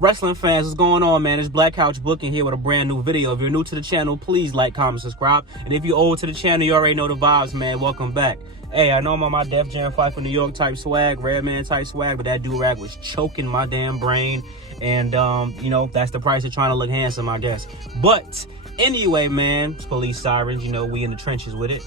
Wrestling fans, what's going on, man? It's Black Couch Booking here with a brand new video. If you're new to the channel, please like, comment, subscribe. And if you're old to the channel, you already know the vibes, man. Welcome back. Hey, I know I'm on my Def Jam Fight for New York type swag, Red Man type swag, but that do-rag was choking my damn brain. And, you know, that's the price of trying to look handsome, I guess. But anyway, man, it's police sirens. You know, we in the trenches with it.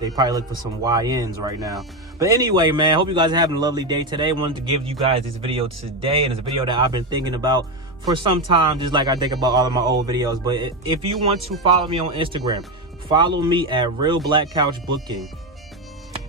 They probably look for some YNs right now. But anyway, man, hope you guys are having a lovely day today. I wanted to give you guys this video today, and it's a video that I've been thinking about for some time, just like I think about all of my old videos. But if you want to follow me on Instagram, follow me at Real Black Couch Booking.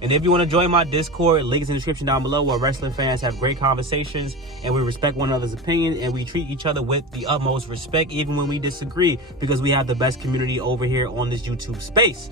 And if you want to join my Discord, links in the description down below, where wrestling fans have great conversations and we respect one another's opinion and we treat each other with the utmost respect, even when we disagree, because we have the best community over here on this YouTube space.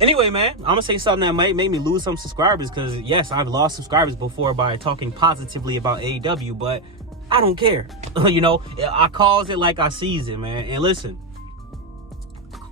Anyway, man, I'm gonna say something that might make me lose some subscribers, because yes, I've lost subscribers before by talking positively about AEW, but I don't care. You know, I calls it like I sees it, man. And listen,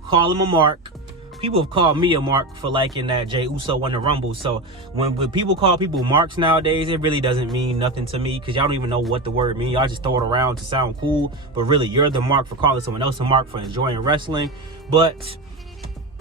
call him a mark. People have called me a mark for liking that Jey Uso won the Rumble. So when people call people marks nowadays, it really doesn't mean nothing to me, because y'all don't even know what the word means. Y'all just throw it around to sound cool, but really you're the mark for calling someone else a mark for enjoying wrestling. But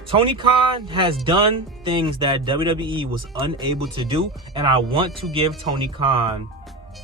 Tony Khan has done things that WWE was unable to do, and I want to give Tony Khan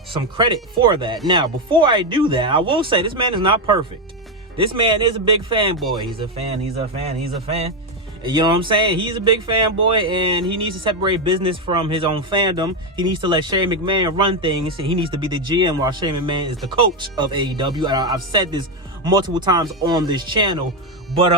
some credit for that. Now, before I do that, I will say this man is not perfect. This man is a big fanboy. He's a fan. You know what I'm saying? He's a big fanboy, and he needs to separate business from his own fandom. He needs to let Shane McMahon run things, and he needs to be the GM while Shane McMahon is the coach of AEW. And I've said this multiple times on this channel, but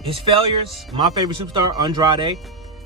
his failures: my favorite superstar, Andrade;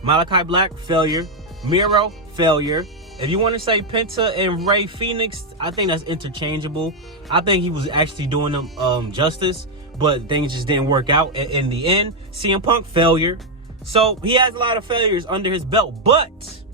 Malachi Black, failure; Miro, failure. If you want to say Penta and Rey Fenix, I think that's interchangeable. I think he was actually doing them justice, but things just didn't work out in the end. CM Punk, failure. So he has a lot of failures under his belt, but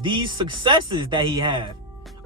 these successes that he had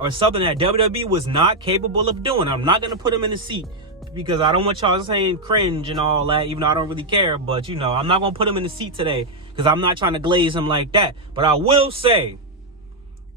are something that WWE was not capable of doing. I'm not going to put him in the seat, because I don't want y'all saying cringe and all that, even though I don't really care. But, you know, I'm not going to put him in the seat today, because I'm not trying to glaze him like that. But I will say,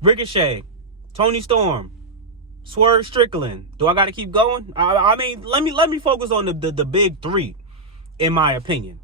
Ricochet, Toni Storm, Swerve Strickland. Do I got to keep going? I mean, let me focus on the big three, in my opinion.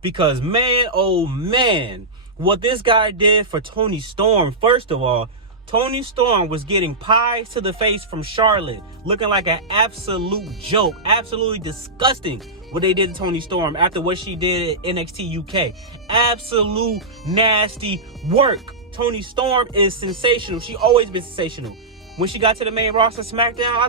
Because, man, oh, man, what this guy did for Toni Storm, first of all, Toni Storm was getting pies to the face from Charlotte, looking like an absolute joke. Absolutely disgusting what they did to Toni Storm after what she did at NXT UK. Absolute nasty work. Toni Storm is sensational. She always been sensational. When she got to the main roster SmackDown, I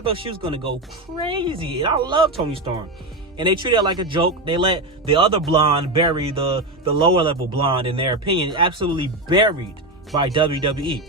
thought she was going to go crazy. And I love Toni Storm. And they treat her like a joke. They let the other blonde bury the lower level blonde, in their opinion. Absolutely buried by WWE.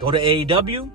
Go to AEW,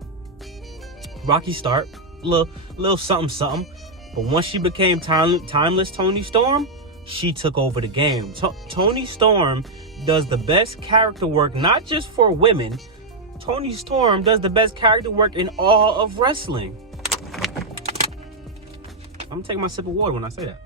rocky start, little something. But once she became timeless Toni Storm, she took over the game. Toni Storm does the best character work, not just for women. Toni Storm does the best character work in all of wrestling. I'm taking my sip of water when I say that.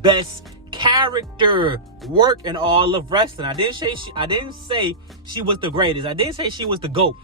Best character work in all of wrestling. I didn't say she was the greatest. I didn't say she was the GOAT.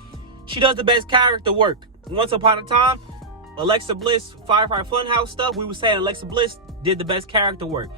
She does the best character work. Once upon a time, Alexa Bliss, Firefly Funhouse stuff, we were saying Alexa Bliss did the best character work.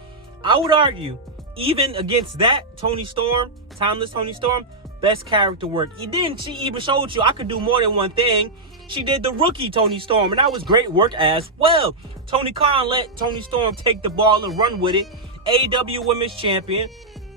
I would argue, even against that, Toni Storm, timeless Toni Storm, best character work. She even showed you I could do more than one thing. She did the rookie Toni Storm, and that was great work as well. Tony Khan let Toni Storm take the ball and run with it. AEW Women's Champion,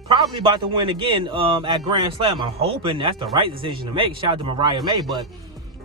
probably about to win again at Grand Slam. I'm hoping that's the right decision to make. Shout out to Mariah May, but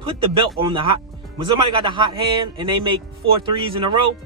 put the belt on the hot. When somebody got the hot hand and they make 4 threes in a row,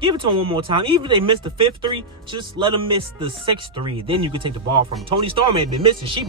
give it to them one more time. Even if they miss the 5th 3, just let them miss the 6th 3. Then you can take the ball from them. Toni Storm ain't been missing. She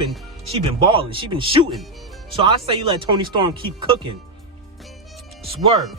been balling. She been shooting. So I say you let Toni Storm keep cooking. Swerve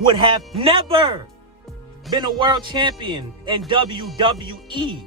would have never been a world champion in WWE.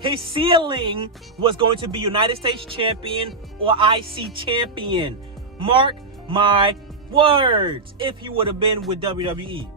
His ceiling was going to be United States champion or IC champion. Mark my words, if he would have been with WWE.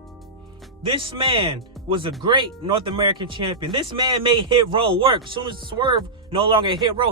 This man was a great North American champion. This man made Hit Row work. As soon as Swerve no longer Hit Row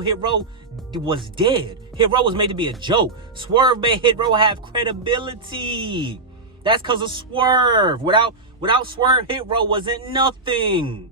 was dead. Hit Row was made to be a joke. Swerve made Hit Row have credibility. That's because of Swerve. Without Swerve, Hit Row wasn't nothing.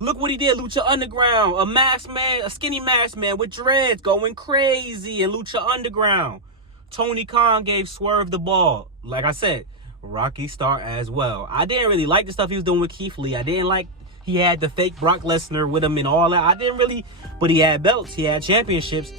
Look what he did, Lucha Underground. A masked man, a skinny masked man with dreads going crazy in Lucha Underground. Tony Khan gave Swerve the ball. Like I said, Rocky Star as well. I didn't really like the stuff he was doing with Keith Lee. I didn't like he had the fake Brock Lesnar with him and all that. I didn't really, but he had belts. He had championships.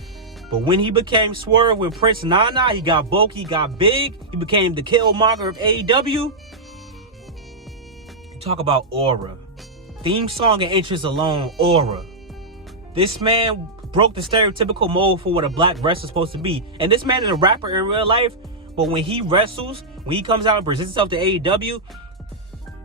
But when he became Swerve with Prince Nana, he got bulky, he got big. He became the Killmonger of AEW. Talk about aura. Theme song and entrance alone, aura. This man broke the stereotypical mold for what a black wrestler is supposed to be. And this man is a rapper in real life, but when he wrestles, when he comes out and presents himself to AEW,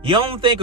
you don't think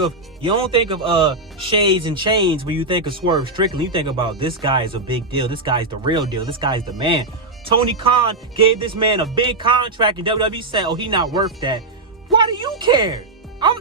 of shades and chains when you think of Swerve Strickland. You think about this guy is a big deal. This guy's the real deal. This guy's the man. Tony Khan gave this man a big contract and WWE said, oh, he not worth that. Why do you care?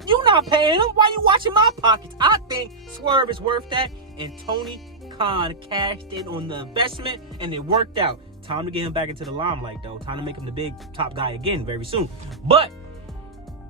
You not paying him. Why you watching my pockets? I think Swerve is worth that. And Tony Khan cashed in on the investment and it worked out. Time to get him back into the limelight, though. Time to make him the big top guy again very soon. But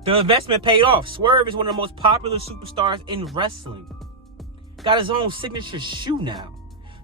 the investment paid off. Swerve is one of the most popular superstars in wrestling. Got his own signature shoe now.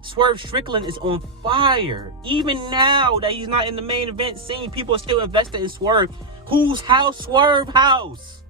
Swerve Strickland is on fire. Even now that he's not in the main event scene, people are still invested in Swerve. Whose house? Swerve house.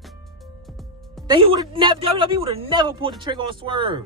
WWE would have never pulled the trigger on Swerve.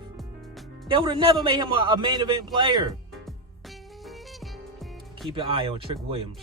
They would have never made him a main event player. Keep your eye on Trick Williams.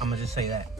I'm gonna just say that.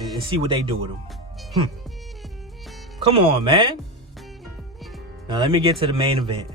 And see what they do with him. Come on, man. Now let me get to the main event.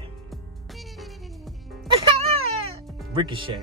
Ricochet.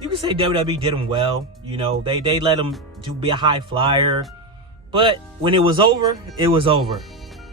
You can say WWE did him well. You know, they let him be a high flyer. But when it was over, it was over.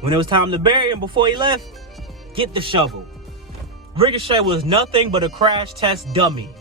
When it was time to bury him before he left, get the shovel. Ricochet was nothing but a crash test dummy.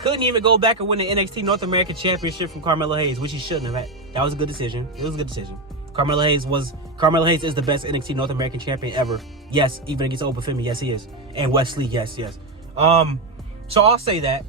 Couldn't even go back and win the NXT North American Championship from Carmelo Hayes, which he shouldn't have had. That was a good decision. It was a good decision. Carmelo Hayes is the best NXT North American champion ever. Yes, even against Obafemi, yes he is. And Wesley, yes. So I'll say that.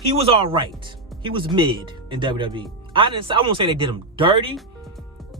He was all right. He was mid in WWE. I won't say they did him dirty,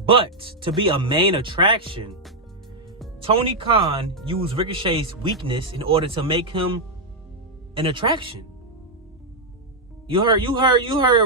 but to be a main attraction, Tony Khan used Ricochet's weakness in order to make him an attraction. You heard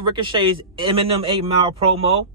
Ricochet's Eminem 8 Mile promo.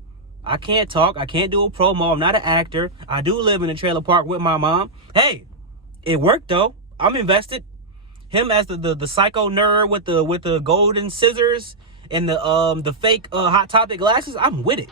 I can't talk. I can't do a promo. I'm not an actor. I do live in a trailer park with my mom. Hey, it worked though. I'm invested. Him as the psycho nerd with the golden scissors and the fake Hot Topic glasses. I'm with it.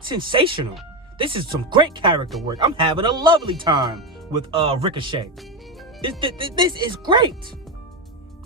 Sensational. This is some great character work. I'm having a lovely time with Ricochet. This is great.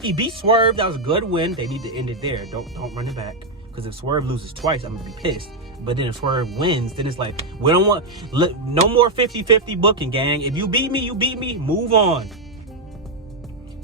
He beat Swerve. That was a good win. They need to end it there. Don't run it back. Because if Swerve loses twice, I'm going to be pissed. But then if Swerve wins, then it's like, we don't want... No more 50-50 booking, gang. If you beat me, you beat me. Move on.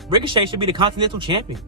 Ricochet should be the Continental Champion.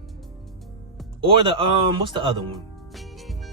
Or the, what's the other one?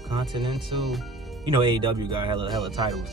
Continental... You know AEW got hella titles.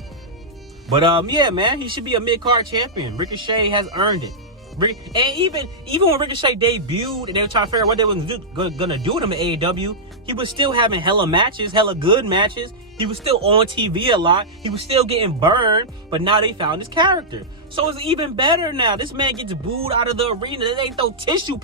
But, yeah, man. He should be a mid-card champion. Ricochet has earned it. And even when Ricochet debuted and they were trying to figure out what they were gonna do with him at AEW, he was still having hella matches, hella good matches. He was still on TV a lot. He was still getting burned, but now they found his character. So it's even better now. This man gets booed out of the arena. They throw tissue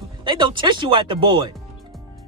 at the boy.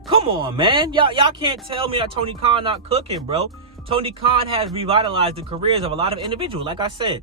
Come on, man. Y'all can't tell me that Tony Khan not cooking, bro. Tony Khan has revitalized the careers of a lot of individuals. Like I said,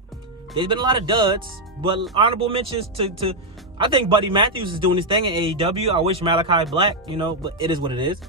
there's been a lot of duds, but honorable mentions to I think Buddy Matthews is doing his thing in AEW. I wish Malachi Black, but it is what it is.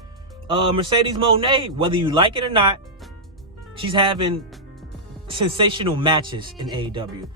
Mercedes Moné, whether you like it or not, she's having sensational matches in AEW.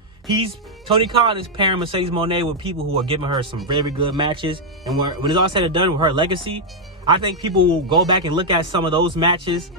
Tony Khan is pairing Mercedes Moné with people who are giving her some very good matches. And when it's all said and done with her legacy, I think people will go back and look at some of those matches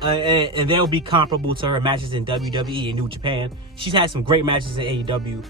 and they'll be comparable to her matches in WWE and New Japan. She's had some great matches in AEW.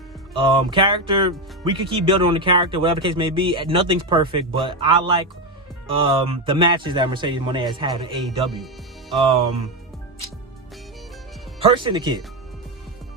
Character, we could keep building on the character, whatever the case may be. Nothing's perfect, but I like the matches that Mercedes Moné has had in AEW. Her Syndicate.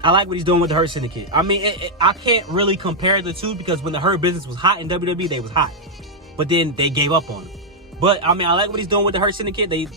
I like what he's doing with the Hurt Syndicate. I mean, I can't really compare the two because when the Hurt business was hot in WWE, they was hot. but then they gave up on him. But I mean, I like what he's doing with the Hurt Syndicate.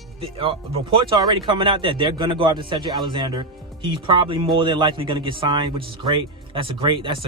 Reports are already coming out that they're gonna go after Cedric Alexander. He's probably more than likely gonna get signed, which is great. That's a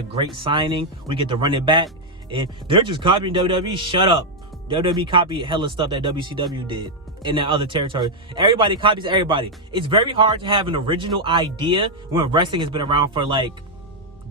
great signing. We get to run it back, and they're just copying WWE. Shut up. WWE copied hella stuff that WCW did in that other territory. Everybody copies everybody. It's very hard to have an original idea when wrestling has been around for like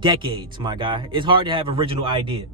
decades, my guy. It's hard to have an original idea.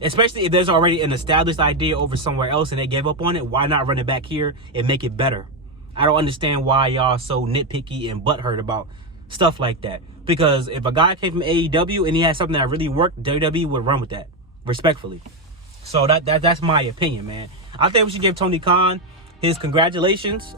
Especially if there's already an established idea over somewhere else and they gave up on it. Why not run it back here and make it better? I don't understand why y'all so nitpicky and butthurt about stuff like that. Because if a guy came from AEW and he had something that really worked, WWE would run with that, respectfully. So that's my opinion, man. I think we should give Tony Khan his congratulations.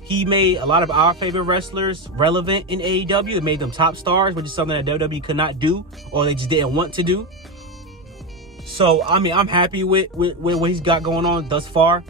He made a lot of our favorite wrestlers relevant in AEW. It made them top stars, which is something that WWE could not do, or they just didn't want to do. So, I mean, I'm happy with what he's got going on thus far.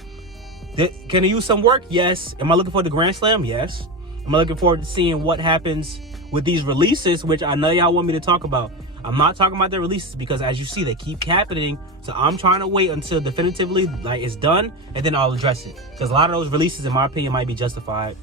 Can he use some work? Yes. Am I looking forward to Grand Slam? Yes. Am I looking forward to seeing what happens with these releases, which I know y'all want me to talk about. I'm not talking about the releases because, as you see, they keep happening. So I'm trying to wait until definitively like it's done, and then I'll address it. Because a lot of those releases, in my opinion, might be justified.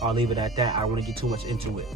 I'll leave it at that. I don't want to get too much into it.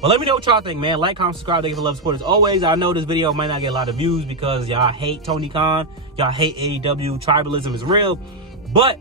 But let me know what y'all think, man. Like, comment, subscribe, thank you for love, support as always. I know this video might not get a lot of views because y'all hate Tony Khan. Y'all hate AEW. Tribalism is real. But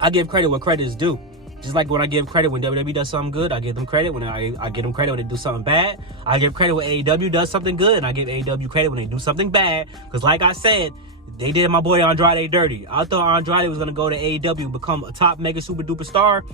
I give credit where credit is due. Just like when I give credit when WWE does something good, I give them credit. When I give them credit when they do something bad. I give credit when AEW does something good, and I give AEW credit when they do something bad. Because like I said, they did my boy Andrade dirty. I thought Andrade was going to go to AEW and become a top mega super duper star.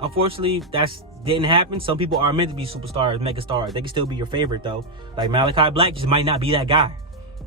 Unfortunately, that didn't happen. Some people are meant to be superstars, mega stars. They can still be your favorite, though. Like Malachi Black just might not be that guy.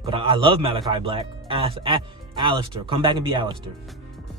But I love Malachi Black. Alistair. Come back and be Alistair.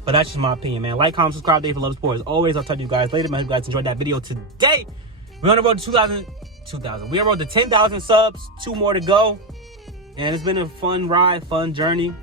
But that's just my opinion, man. Like, comment, subscribe, thank you for love, support. As always, I'll talk to you guys later, man. I hope you guys enjoyed that video today. We're on the road to 2,000. We're on the road to 10,000 subs. 2 more to go. And it's been a fun ride, fun journey.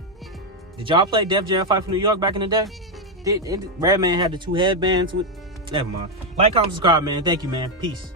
Did y'all play Def Jam 5 from New York back in the day? Redman had the 2 headbands with... Never mind. Like, comment, subscribe, man. Thank you, man. Peace.